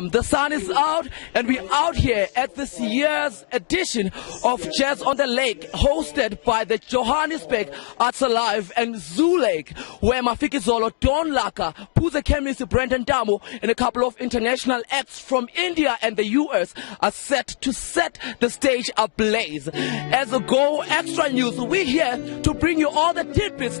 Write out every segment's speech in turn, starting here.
The sun is out and we're out here at this year's edition of Jazz on the Lake, hosted by the Johannesburg Arts Alive and Zoo Lake, where Mafikizolo, Don Laka, Puza Chemist, Brendan Damo, and a couple of international acts from India and the US are set to set the stage ablaze. As a Go Extra News, we're here to bring you all the tidbits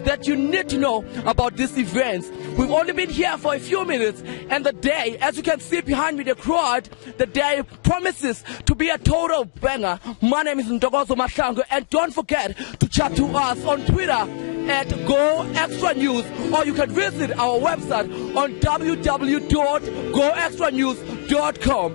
that you need to know about these events. We've only been here for a few minutes, and the day, as you can see behind me, the crowd, the day promises to be a total banger. My name is Ntokozo Mahlangu, and don't forget to chat to us on Twitter at Go Extra News, or you can visit our website on www.goextranews.com.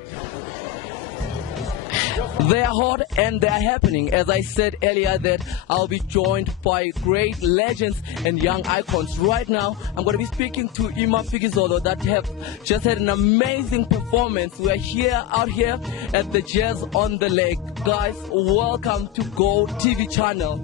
They are hot and they are happening. As I said earlier, that I'll be joined by great legends and young icons. Right now, I'm going to be speaking to Mafikizolo that have just had an amazing performance. We're out here at the Jazz on the Lake. Guys, welcome to GoTv channel.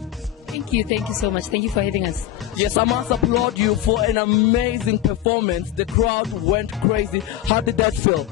Thank you so much. Thank you for having us. Yes, I must applaud you for an amazing performance. The crowd went crazy. How did that feel?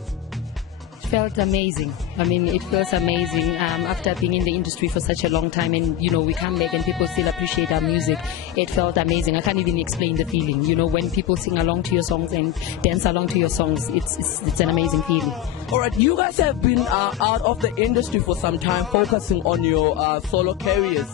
Felt amazing. I mean, it feels amazing after being in the industry for such a long time, and we come back and people still appreciate our music. It felt amazing. I can't even explain the feeling. When people sing along to your songs and dance along to your songs, it's an amazing feeling. All right, you guys have been out of the industry for some time, focusing on your solo careers.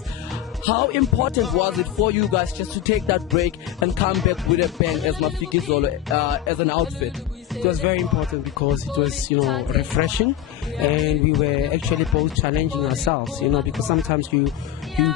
How important was it for you guys just to take that break and come back with a bang as Mafikizolo as an outfit? It was very important because it was, refreshing, and we were actually both challenging ourselves, because sometimes you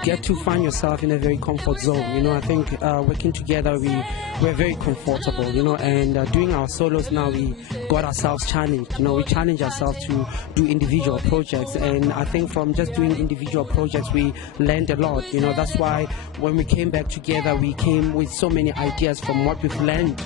get to find yourself in a very comfort zone. I think working together we're very comfortable, and doing our solos now, we got ourselves challenged. We challenge ourselves to do individual projects, and I think from just doing individual projects we learned a lot. That's why when we came back together, we came with so many ideas from what we've learned,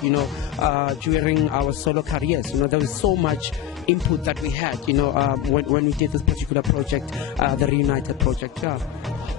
during our solo careers. There was so much input that we had, when we did this particular project, the Reunited project. Yeah.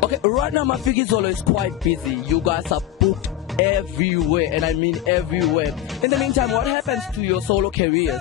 Okay, right now Mafikizolo is quite busy. You guys are booked everywhere, and I mean everywhere. In the meantime, what happens to your solo careers?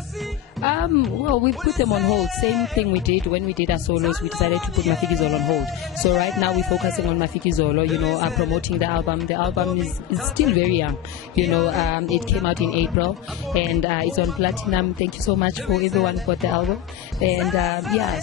Well, we put them on hold. Same thing we did when we did our solos. We decided to put Mafikizolo on hold. So right now we're focusing on Mafikizolo, promoting the album. The album is still very young. It came out in April, and it's on platinum. Thank you so much for everyone who got the album. And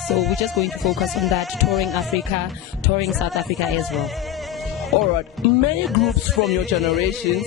so we're just going to focus on that, touring Africa, touring South Africa as well. Alright, many groups from your generations,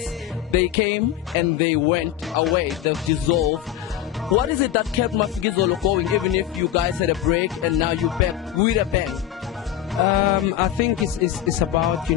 they came and they went away, they've dissolved. What is it that kept Mafikizolo going, even if you guys had a break and now you're back with a bang? I think it's about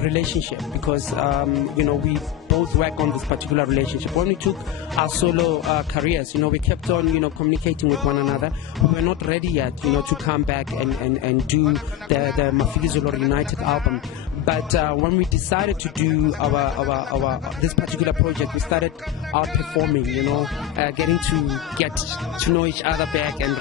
relationship, because we both work on this particular relationship. When we took our solo careers, we kept on communicating with one another. We were not ready yet to come back and do the Mafikizolo Reunited album. But when we decided to do our this particular project, we started out performing, getting to get to know each other back and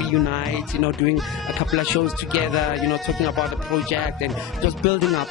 reunite, doing a couple of shows together, talking about the project, and just building up.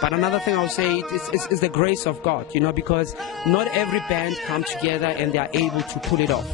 But another thing I would say is the grace of God, because not every band come together and they are able to pull it off,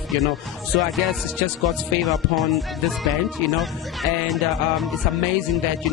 So I guess it's just God's favor upon this band, and it's amazing that,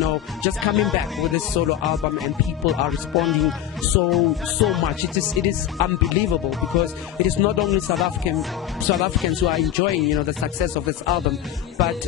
just coming back with this solo album and people are responding so much. It is unbelievable, because it is not only South Africans who are enjoying the success of this album, but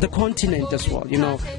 the continent as well.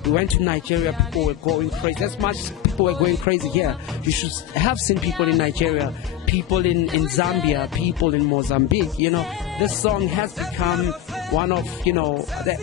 We went to Nigeria, people were going crazy. As much as people were going crazy here, you should have seen people in Nigeria, people in Zambia, people in Mozambique. This song has become one of the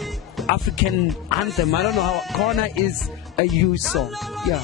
African anthem. I don't know how Kona is a huge song. Yeah.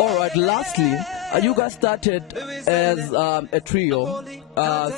Alright, lastly, you guys started as a trio.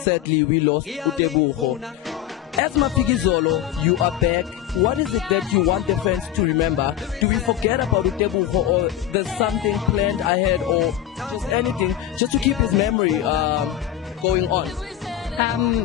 Sadly, we lost Utebuho. As Mafikizolo, you are back. What is it that you want the fans to remember? Do we forget about Utebuho, or there's something planned ahead, or just anything, just to keep his memory going on?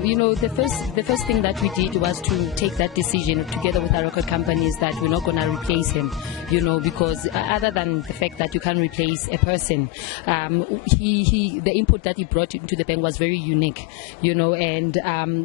You know, the first thing that we did was to take that decision together with our record companies that we're not going to replace him, you know, because other than the fact that you can't replace a person, the input that he brought into the bank was very unique, you know, and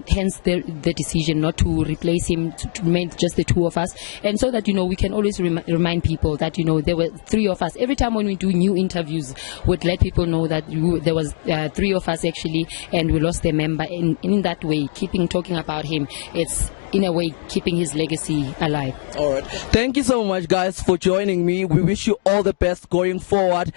hence the decision not to replace him, to remain just the two of us, and so that, you know, we can always remind people that, you know, there were three of us. Every time when we do new interviews, we'd let people know that there was three of us actually, and we lost a member. In that way, talking about him, it's in a way keeping his legacy alive. All right. Thank you so much, guys, for joining me. We wish you all the best going forward.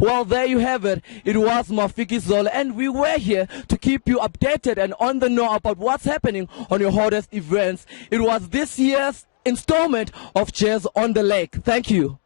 Well, there you have it. It was Mafikizolo, and we were here to keep you updated and on the know about what's happening on your hottest events. It was this year's installment of Jazz on the Lake. Thank you.